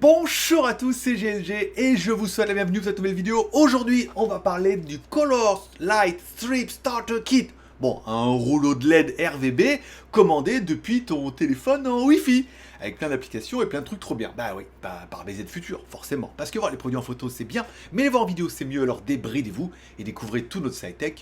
Bonjour à tous, c'est GLG et je vous souhaite la bienvenue pour cette nouvelle vidéo. Aujourd'hui, on va parler du Color Light Strip Starter Kit. Bon, un rouleau de LED RVB commandé depuis ton téléphone en Wi-Fi. Avec plein d'applications et plein de trucs trop bien. Bah oui, par BZ Futur, forcément. Parce que voir les produits en photo, c'est bien, mais les voir en vidéo, c'est mieux. Alors débridez-vous et découvrez tout notre site tech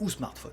ou smartphone.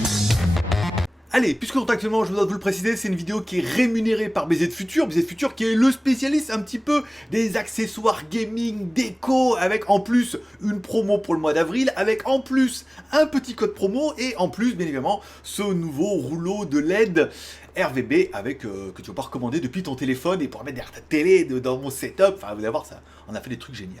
Allez, puisque actuellement, je dois vous le préciser, c'est une vidéo qui est rémunérée par BZ Futur. BZ Futur qui est le spécialiste un petit peu des accessoires gaming, déco, avec en plus une promo pour le mois d'avril, avec en plus un petit code promo et en plus, bien évidemment, ce nouveau rouleau de LED RVB avec que tu vas pouvoir commander depuis ton téléphone et pour mettre derrière ta télé dans mon setup. Enfin, vous allez voir, ça, on a fait des trucs géniaux.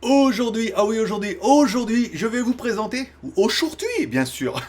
Aujourd'hui, je vais vous présenter, ou aujourd'hui bien sûr,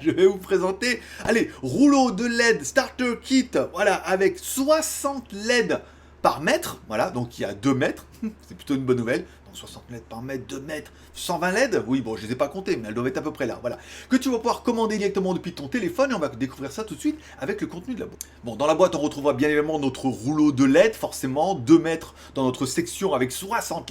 je vais vous présenter, allez, rouleau de LED Starter Kit, voilà, avec 60 LED par mètre, voilà, donc il y a 2 mètres, c'est plutôt une bonne nouvelle, donc 60 LED par mètre, 2 mètres, 120 LED, oui bon, je les ai pas comptés, mais elles doivent être à peu près là, voilà, que tu vas pouvoir commander directement depuis ton téléphone, et on va découvrir ça tout de suite avec le contenu de la boîte. Bon, dans la boîte, on retrouvera bien évidemment notre rouleau de LED, forcément, 2 mètres dans notre section avec 60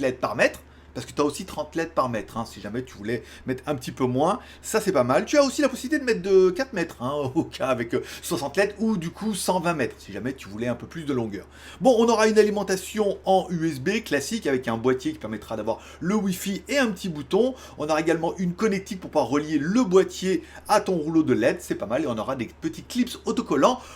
LED par mètre, parce que tu as aussi 30 LED par mètre, hein, si jamais tu voulais mettre un petit peu moins, ça c'est pas mal. Tu as aussi la possibilité de mettre de 4 mètres, hein, au cas avec 60 LED, ou du coup 120 mètres, si jamais tu voulais un peu plus de longueur. Bon, on aura une alimentation en USB classique, avec un boîtier qui permettra d'avoir le Wi-Fi et un petit bouton. On aura également une connectique pour pouvoir relier le boîtier à ton rouleau de LED, c'est pas mal, et on aura des petits clips autocollants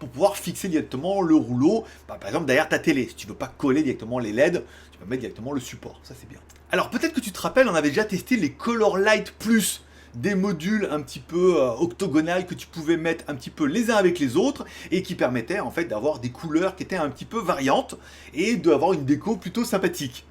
pour pouvoir fixer directement le rouleau, par exemple derrière ta télé. Si tu veux pas coller directement les LED, tu peux mettre directement le support, ça c'est bien. Alors peut-être que tu te rappelles, on avait déjà testé les Color Light Plus, des modules un petit peu octogonales que tu pouvais mettre un petit peu les uns avec les autres et qui permettaient en fait d'avoir des couleurs qui étaient un petit peu variantes et d'avoir une déco plutôt sympathique.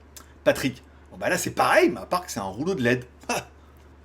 Patrick, bon bah là c'est pareil, mais à part que c'est un rouleau de LED.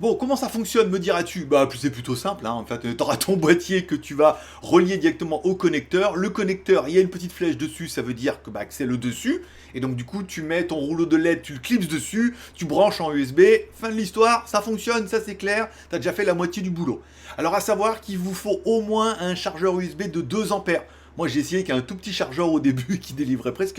Bon, comment ça fonctionne, me diras-tu? Bah, c'est plutôt simple, hein. En fait, tu auras ton boîtier que tu vas relier directement au connecteur. Le connecteur, il y a une petite flèche dessus, ça veut dire que, c'est le dessus. Et donc, du coup, tu mets ton rouleau de LED, tu le clipses dessus, tu branches en USB. Fin de l'histoire, ça fonctionne, ça c'est clair. Tu as déjà fait la moitié du boulot. Alors, à savoir qu'il vous faut au moins un chargeur USB de 2 ampères. Moi, j'ai essayé avec un tout petit chargeur au début qui délivrait presque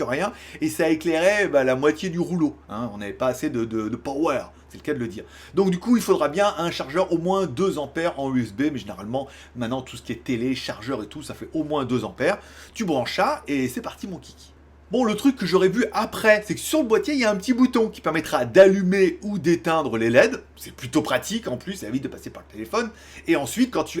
rien et ça éclairait la moitié du rouleau. Hein. On n'avait pas assez de power, c'est le cas de le dire. Donc, du coup, il faudra bien un chargeur au moins 2 ampères en USB, mais généralement, maintenant, tout ce qui est télé, chargeur et tout, ça fait au moins 2 ampères. Tu branches ça et c'est parti, mon kiki. Bon, le truc que j'aurais vu après, c'est que sur le boîtier, il y a un petit bouton qui permettra d'allumer ou d'éteindre les LED. C'est plutôt pratique en plus, ça évite de passer par le téléphone. Et ensuite, quand tu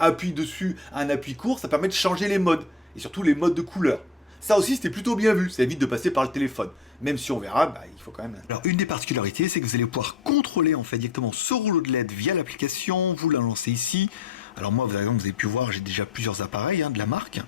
appuies dessus un appui court, ça permet de changer les modes. Et surtout les modes de couleur. Ça aussi, c'était plutôt bien vu, ça évite de passer par le téléphone. Même si on verra, il faut quand même... Alors une des particularités, c'est que vous allez pouvoir contrôler en fait directement ce rouleau de LED via l'application, vous la lancez ici. Alors moi, par exemple, vous avez pu voir, j'ai déjà plusieurs appareils de la marque.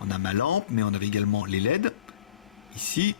On a ma lampe, mais on avait également les LED. Ici,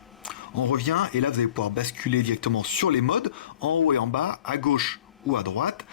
on revient et là, vous allez pouvoir basculer directement sur les modes, en haut et en bas, à gauche ou à droite.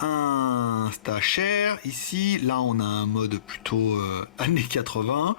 Un stacher, ici, là on a un mode plutôt années 80,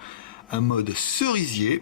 un mode cerisier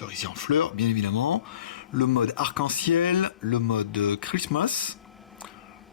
en fleurs bien évidemment, le mode arc-en-ciel, le mode Christmas,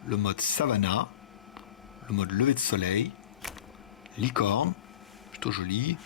le mode Savannah, le mode lever de soleil, licorne, plutôt joli,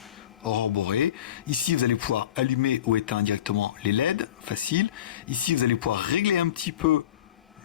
aurore boréale. Ici vous allez pouvoir allumer ou éteindre directement les LED, facile. Ici vous allez pouvoir régler un petit peu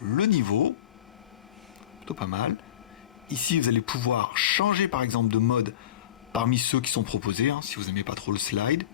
le niveau, plutôt pas mal. Ici, vous allez pouvoir changer par exemple de mode parmi ceux qui sont proposés, si vous n'aimez pas trop le slide.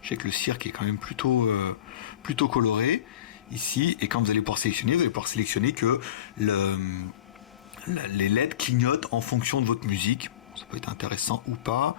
Je sais que le cirque est quand même plutôt coloré. Ici, et quand vous allez pouvoir sélectionner, vous allez pouvoir sélectionner que les LED clignotent en fonction de votre musique. Ça peut être intéressant ou pas.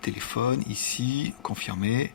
Téléphone, ici, confirmé.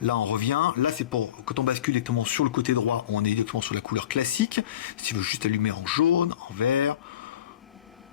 Là, on revient. Là, c'est pour quand on bascule directement sur le côté droit, on est directement sur la couleur classique. Si vous voulez juste allumer en jaune, en vert,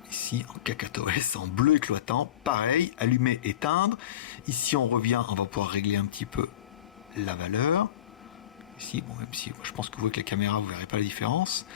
ici en cacatoès, en bleu éclatant, pareil, allumer, éteindre. Ici, on revient, on va pouvoir régler un petit peu la valeur. Ici, bon, même si je pense que vous voyez que la caméra, vous ne verrez pas la différence.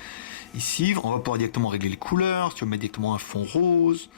Ici, on va pouvoir directement régler les couleurs. Si on met directement un fond rose,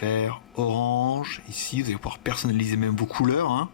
vert, orange. Ici, vous allez pouvoir personnaliser même vos couleurs.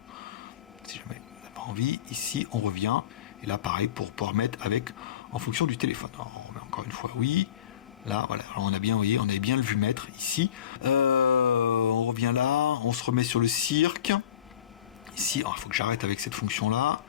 Si jamais vous n'avez pas envie. Ici, on revient. Et là, pareil, pour pouvoir mettre avec en fonction du téléphone. Alors, on met encore une fois oui. Là, voilà, alors on a bien, vous voyez, on avait bien le vumètre ici. On revient là, on se remet sur le cirque. Ici, il faut que j'arrête avec cette fonction-là.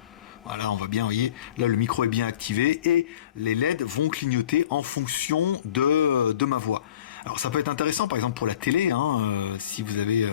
Voilà, on va bien, vous voyez, là le micro est bien activé et les LED vont clignoter en fonction de ma voix. Alors ça peut être intéressant par exemple pour la télé, hein, si vous avez...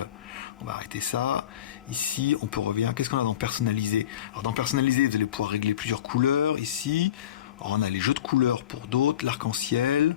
on va arrêter ça. Ici, on peut revenir. Qu'est-ce qu'on a dans personnaliser? Alors dans personnaliser, vous allez pouvoir régler plusieurs couleurs ici. Alors on a les jeux de couleurs pour d'autres, l'arc-en-ciel.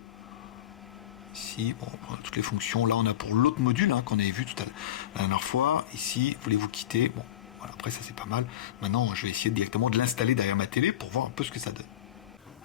Ici, bon, on a toutes les fonctions. Là, on a pour l'autre module hein, qu'on avait vu tout à l'heure la dernière fois. Ici, voulez-vous quitter? Bon, voilà, après ça c'est pas mal. Maintenant, je vais essayer directement de l'installer derrière ma télé pour voir un peu ce que ça donne.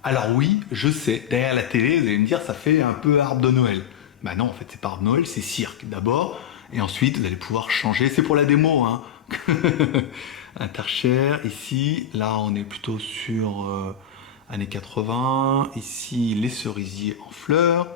Alors oui, je sais, derrière la télé, vous allez me dire, ça fait un peu arbre de Noël. Bah non, en fait, c'est pas arbre de Noël, c'est cirque d'abord. Et ensuite, vous allez pouvoir changer. C'est pour la démo, hein. Intershare, ici. Là, on est plutôt sur années 80. Ici, les cerisiers en fleurs.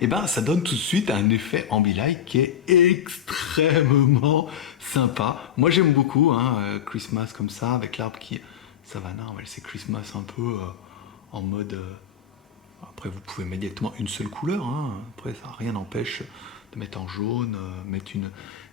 Et ben, ça donne tout de suite un effet ambilight qui est extrêmement sympa. Moi, j'aime beaucoup, hein, Christmas comme ça, avec l'arbre qui... Savannah, on va laisser Christmas un peu en mode... Après, vous pouvez mettre directement une seule couleur. Hein. Après, ça rien n'empêche de mettre en jaune, mettre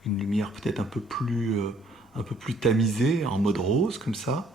une lumière peut-être un peu plus tamisée, en mode rose, comme ça.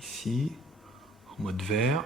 Ici, en mode vert.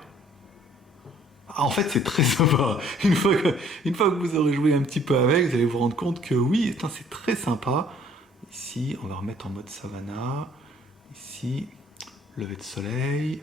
Ah, en fait, c'est très sympa. Une fois que vous aurez joué un petit peu avec, vous allez vous rendre compte que oui, c'est très sympa. Ici, on va remettre en mode Savannah. Ici, lever de soleil.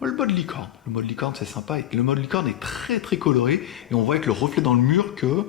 Le mode licorne. Le mode licorne, c'est sympa. Et le mode licorne est très très coloré. Et on voit avec le reflet dans le mur que...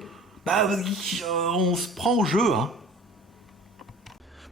on se prend au jeu, hein.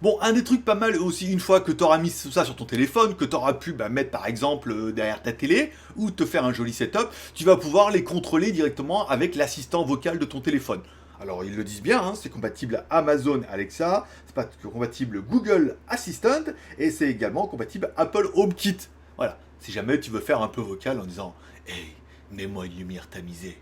Bon, un des trucs pas mal aussi, une fois que tu auras mis tout ça sur ton téléphone, que tu auras pu mettre par exemple derrière ta télé, ou te faire un joli setup, tu vas pouvoir les contrôler directement avec l'assistant vocal de ton téléphone. Alors ils le disent bien, hein, c'est compatible Amazon Alexa, c'est pas que compatible Google Assistant, et c'est également compatible Apple HomeKit. Voilà, si jamais tu veux faire un peu vocal en disant « Hey, mets-moi une lumière tamisée.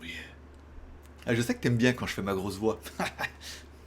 Yeah. » Ah, je sais que t'aimes bien quand je fais ma grosse voix.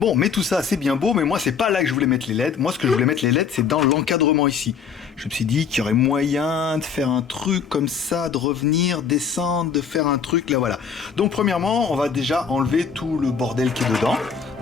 Bon, mais tout ça, c'est bien beau, mais moi, c'est pas là que je voulais mettre les LED. Moi, ce que je voulais mettre les LED, c'est dans l'encadrement ici. Je me suis dit qu'il y aurait moyen de faire un truc comme ça, de revenir, descendre, de faire un truc, là, voilà. Donc, premièrement, on va déjà enlever tout le bordel qui est dedans.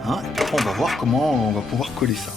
Hein, et puis après, on va voir comment on va pouvoir coller ça.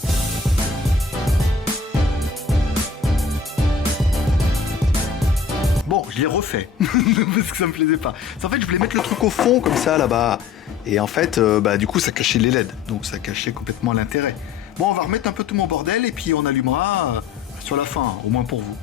Bon, je l'ai refait, parce que ça me plaisait pas. En fait, je voulais mettre le truc au fond, comme ça, là-bas. Et en fait, du coup, ça cachait les LED. Donc, ça cachait complètement l'intérêt. Bon, on va remettre un peu tout mon bordel, et puis on allumera sur la fin, au moins pour vous.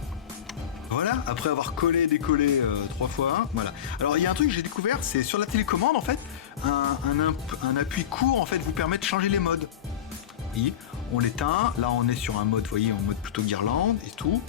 Voilà, après avoir collé et décollé 3 fois 1, voilà. Alors, il y a un truc que j'ai découvert, c'est sur la télécommande, en fait, un appui court, en fait, vous permet de changer les modes. Vous voyez, on l'éteint, là, on est sur un mode, vous voyez, en mode plutôt guirlande et tout.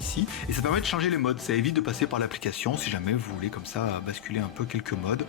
Ici, et ça permet de changer les modes, ça évite de passer par l'application si jamais vous voulez comme ça basculer un peu quelques modes.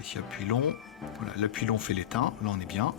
Ici appui long, voilà, l'appui long fait l'éteint, là on est bien,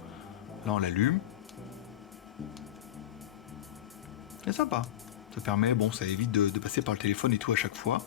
là on l'allume. C'est sympa, ça permet, bon ça évite de passer par le téléphone et tout à chaque fois.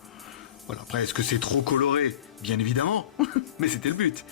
Voilà, après est-ce que c'est trop coloré? Bien évidemment, mais c'était le but.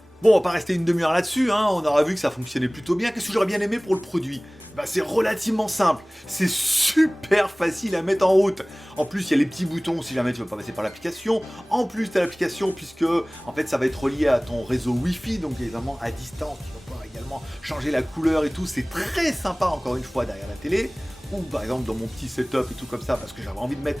Bon, on va pas rester une demi-heure là-dessus, hein. On aura vu que ça fonctionnait plutôt bien. Qu'est-ce que j'aurais bien aimé pour le produit? C'est relativement simple, c'est super facile à mettre en route. En plus, il y a les petits boutons si jamais tu veux pas passer par l'application. En plus, tu as l'application puisque en fait ça va être relié à ton réseau Wi-Fi, donc évidemment à distance, tu vas pouvoir également changer la couleur et tout. C'est très sympa encore une fois derrière la télé. Ou par exemple dans mon petit setup et tout comme ça, parce que j'avais envie de mettre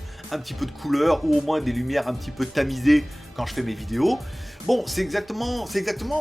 un petit peu de couleur ou au moins des lumières un petit peu tamisées quand je fais mes vidéos. Bon, c'est exactement,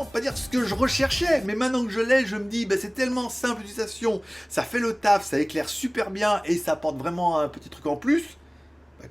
pas dire ce que je recherchais, mais maintenant que je l'ai, je me dis, c'est tellement simple d'utilisation, ça fait le taf, ça éclaire super bien et ça apporte vraiment un petit truc en plus,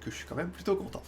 que je suis quand même plutôt content.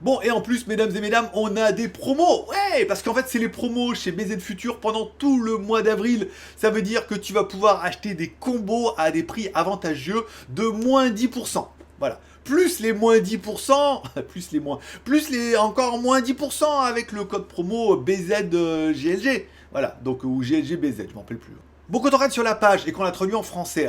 Bon, et en plus, mesdames et mesdames, on a des promos. Ouais, parce qu'en fait, c'est les promos chez BZ Future pendant tout le mois d'avril. Ça veut dire que tu vas pouvoir acheter des combos à des prix avantageux de moins 10%. Voilà. Plus les moins 10%, plus les encore moins 10% avec le code promo BZGLG. Voilà, donc ou GLGBZ, je m'en rappelle plus. Bon, quand on regarde sur la page et qu'on l'a traduit en français,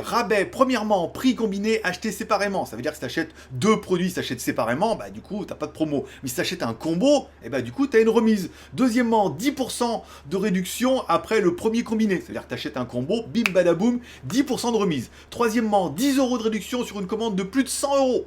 rabais, premièrement, prix combiné, acheté séparément. Ça veut dire que si t'achètes 2 produits, si t'achètes séparément, du coup, t'as pas de promo. Mais si t'achètes un combo, du coup, t'as une remise. Deuxièmement, 10% de réduction après le premier combiné. C'est-à-dire que t'achètes un combo, bim badaboum, 10% de remise. Troisièmement, 10 € de réduction sur une commande de plus de 100 €.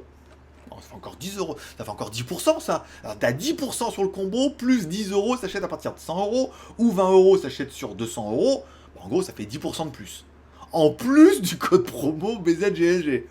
Non, ça fait encore 10 euros. Ça fait encore 10% ça. Alors t'as 10% sur le combo, plus 10 euros s'achète à partir de 100 euros, ou 20 euros s'achète sur 200 euros. Bon, en gros, ça fait 10% de plus. En plus du code promo BZGLG.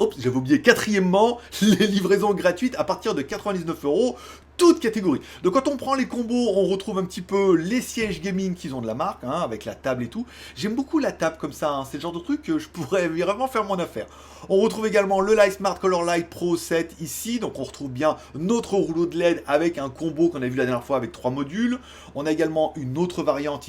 Oups, j'avais oublié. Quatrièmement, les livraisons gratuites à partir de 99 euros, toute catégorie. Donc quand on prend les combos, on retrouve un petit peu les sièges gaming qu'ils ont de la marque, hein, avec la table et tout. J'aime beaucoup la table comme ça, hein. C'est le genre de truc que je pourrais vraiment faire mon affaire. On retrouve également le Light Smart Color Light Pro 7 ici, donc on retrouve bien notre rouleau de LED avec un combo qu'on a vu la dernière fois avec 3 modules. On a également une autre variante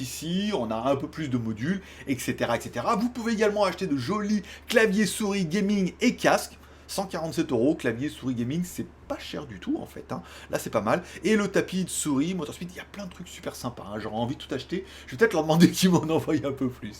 ici, on a un peu plus de modules, etc. etc. Vous pouvez également acheter de jolis claviers souris gaming et casques. 147 euros, clavier souris gaming, c'est pas cher du tout en fait, hein. Là c'est pas mal. Et le tapis de souris, Motorspeed, il y a plein de trucs super sympas, hein. J'aurais envie de tout acheter. Je vais peut-être leur demander qu'ils m'en envoient un peu plus.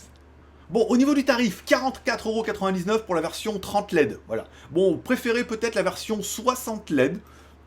Bon, au niveau du tarif, 44,99€ pour la version 30 LED. Voilà. Bon, préférez peut-être la version 60 LED.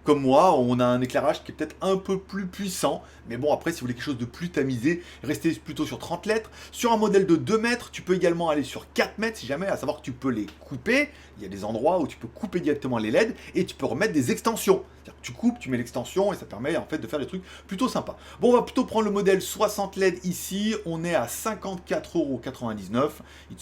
Comme moi, on a un éclairage qui est peut-être un peu plus puissant. Mais bon, après, si vous voulez quelque chose de plus tamisé, restez plutôt sur 30 lettres. Sur un modèle de 2 mètres, tu peux également aller sur 4 mètres, si jamais, à savoir que tu peux les couper. Il y a des endroits où tu peux couper directement les LED et tu peux remettre des extensions. C'est-à-dire que tu coupes, tu mets l'extension et ça permet en fait de faire des trucs plutôt sympas. Bon, on va plutôt prendre le modèle 60 LED ici. On est à 54,99€. Il te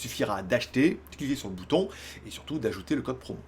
suffira d'acheter, de cliquer sur le bouton et surtout d'ajouter le code promo.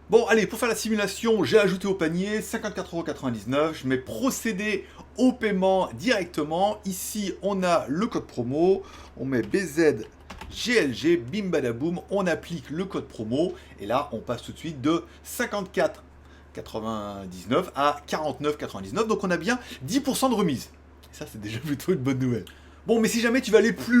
Bon, allez, pour faire la simulation, j'ai ajouté au panier 54,99€. Je mets procéder au paiement directement. Ici, on a le code promo. On met BZGLG, bim badaboum. On applique le code promo. Et là, on passe tout de suite de 54,99€ à 49,99€. Donc, on a bien 10% de remise. Et ça, c'est déjà plutôt une bonne nouvelle. Bon, mais si jamais tu veux aller plus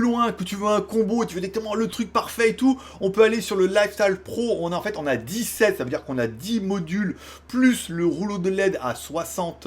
loin, que tu veux un combo, et tu veux directement le truc parfait et tout, on peut aller sur le Lifestyle Pro. On a 17, ça veut dire qu'on a 10 modules, plus le rouleau de LED à 60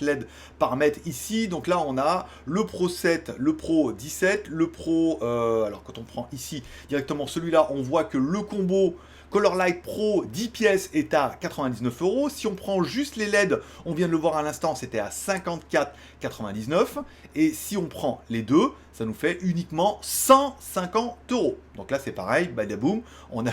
LED par mètre ici. Donc là, on a le Pro 7, le Pro 17, le Pro... alors, quand on prend ici directement celui-là, on voit que le combo Color Light Pro 10 pièces est à 99€. Si on prend juste les LED, on vient de le voir à l'instant, c'était à 54,99€. Et si on prend les deux, ça nous fait uniquement 150€. Donc là, c'est pareil, badaboum, on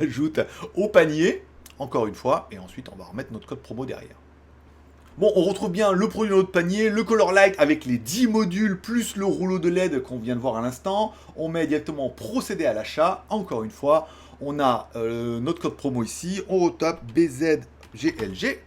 ajoute au panier, encore une fois, et ensuite, on va remettre notre code promo derrière. Bon, on retrouve bien le produit dans notre panier, le Color Light avec les 10 modules plus le rouleau de LED qu'on vient de voir à l'instant. On met directement procéder à l'achat, encore une fois. On a notre code promo ici, on retape BZGLG.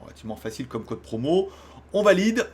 Relativement facile comme code promo. On valide,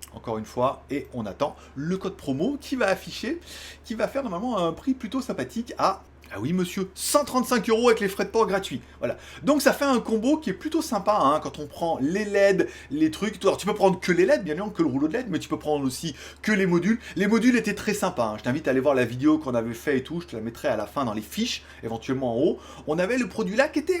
encore une fois, et on attend le code promo qui va afficher, qui va faire normalement un prix plutôt sympathique à... Ah oui monsieur, 135€ avec les frais de port gratuits. Voilà. Donc ça fait un combo qui est plutôt sympa, hein, quand on prend les LED, les trucs. Alors tu peux prendre que les LED, bien évidemment, que le rouleau de LED, mais tu peux prendre aussi que les modules. Les modules étaient très sympas, hein. Je t'invite à aller voir la vidéo qu'on avait fait et tout. Je te la mettrai à la fin dans les fiches, éventuellement en haut. On avait le produit là qui était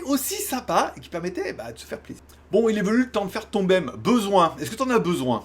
aussi sympa et qui permettait de se faire plaisir. Bon, il est venu le temps de faire ton BEM. Besoin. Est-ce que tu en as besoin?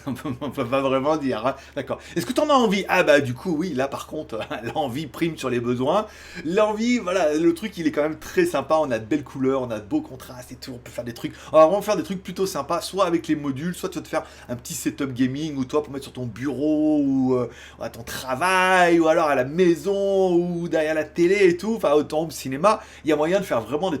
On peut pas vraiment dire, hein. D'accord. Est-ce que tu en as envie? Ah bah du coup oui, là par contre, l'envie prime sur les besoins. L'envie, voilà, le truc il est quand même très sympa, on a de belles couleurs, on a de beaux contrastes et tout, on peut faire des trucs, on va vraiment faire des trucs plutôt sympas, soit avec les modules, soit tu vas te faire un petit setup gaming, ou toi pour mettre sur ton bureau, ou à ton travail, ou alors à la maison, ou derrière la télé et tout, enfin autant au cinéma, il y a moyen de faire vraiment des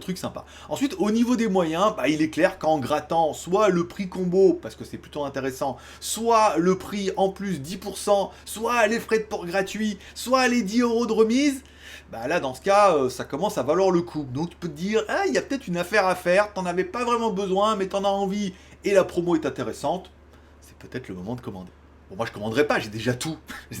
trucs sympas. Ensuite, au niveau des moyens, bah, il est clair qu'en grattant soit le prix combo, parce que c'est plutôt intéressant, soit le prix en plus 10%, soit les frais de port gratuits, soit les 10€ de remise, bah là dans ce cas ça commence à valoir le coup. Donc tu peux te dire, ah il y a peut-être une affaire à faire, t'en avais pas vraiment besoin mais t'en as envie et la promo est intéressante, c'est peut-être le moment de commander. Bon, moi je commanderai pas, j'ai déjà tout. J'ai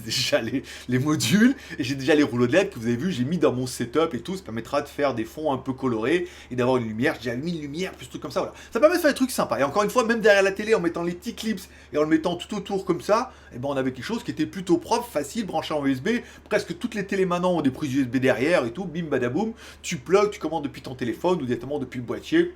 déjà les modules et j'ai déjà les rouleaux de LED que vous avez vu, j'ai mis dans mon setup et tout. Ça permettra de faire des fonds un peu colorés et d'avoir une lumière. J'ai déjà mis une lumière, plus trucs comme ça. Voilà. Ça permet de faire des trucs sympas. Et encore une fois, même derrière la télé, en mettant les petits clips et en le mettant tout autour comme ça, et ben on avait quelque chose qui était plutôt propre, facile, branché en USB. Presque toutes les télés maintenant ont des prises USB derrière et tout. Bim badaboum, tu plugs, tu commandes depuis ton téléphone ou directement depuis le boîtier.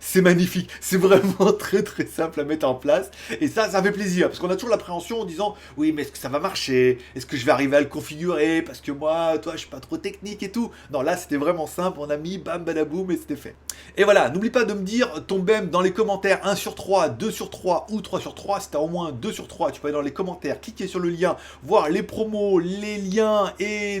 C'est magnifique, c'est vraiment très très simple à mettre en place et ça fait plaisir parce qu'on a toujours l'appréhension en disant oui mais est-ce que ça va marcher? Est-ce que je vais arriver à le configurer? Parce que moi, toi je suis pas trop technique et tout. Non là c'était vraiment simple, on a mis bam badaboum et c'était fait. Et voilà, n'oublie pas de me dire ton BEM dans les commentaires 1 sur 3, 2 sur 3 ou 3 sur 3. Si t'as au moins 2 sur 3, tu peux aller dans les commentaires, cliquer sur le lien, voir les promos, les liens et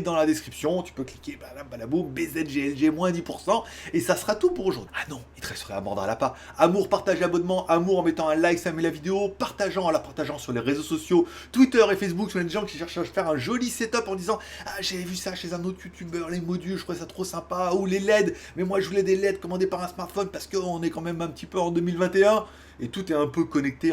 dans la description, tu peux cliquer badaboum, BZGLG moins 10% et ça sera tout pour aujourd'hui. Ah non, il te resterait à mordre à la part. Amour, partage, abonnement, amour en mettant un like, ça met la vidéo, en la partageant sur les réseaux sociaux, Twitter et Facebook, sur les gens qui cherchent à faire un joli setup en disant ah j'avais vu ça chez un autre youtubeur, les modules, je trouvais ça trop sympa, ou les LED, mais moi je voulais des LED commandés par un smartphone parce qu'on est quand même un petit peu en 2021 et tout est un peu connecté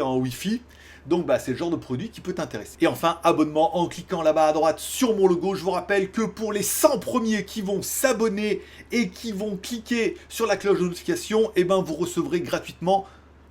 en Wi-Fi. Donc c'est le genre de produit qui peut t'intéresser. Et enfin, abonnement en cliquant là-bas à droite sur mon logo. Je vous rappelle que pour les 100 premiers qui vont s'abonner et qui vont cliquer sur la cloche de notification, eh ben vous recevrez gratuitement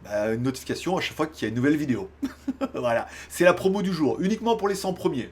une notification à chaque fois qu'il y a une nouvelle vidéo. Voilà, c'est la promo du jour, uniquement pour les 100 premiers.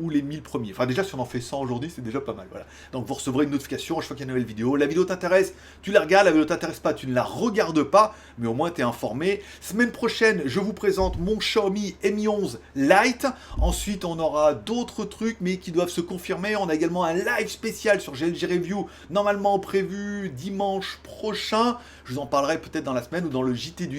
Ou les 1000 premiers. Enfin déjà si on en fait 100 aujourd'hui c'est déjà pas mal. Voilà. Donc vous recevrez une notification à chaque fois qu'il y a une nouvelle vidéo. La vidéo t'intéresse, tu la regardes. La vidéo t'intéresse pas, tu ne la regardes pas. Mais au moins tu es informé. Semaine prochaine je vous présente mon Xiaomi Mi 11 Lite. Ensuite on aura d'autres trucs mais qui doivent se confirmer. On a également un live spécial sur GLG Review. Normalement prévu dimanche prochain. Je vous en parlerai peut-être dans la semaine ou dans le JT du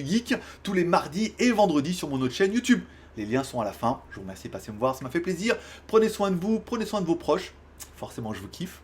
Geek. Tous les mardis et vendredis sur mon autre chaîne YouTube. Les liens sont à la fin. Je vous remercie de passer me voir, ça m'a fait plaisir. Prenez soin de vous, prenez soin de vos proches. Forcément, je vous kiffe.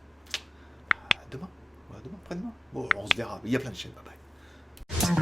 À demain. Demain, après-demain. Bon, on se verra. Il y a plein de chaînes. Bye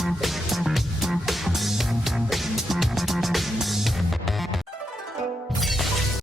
bye.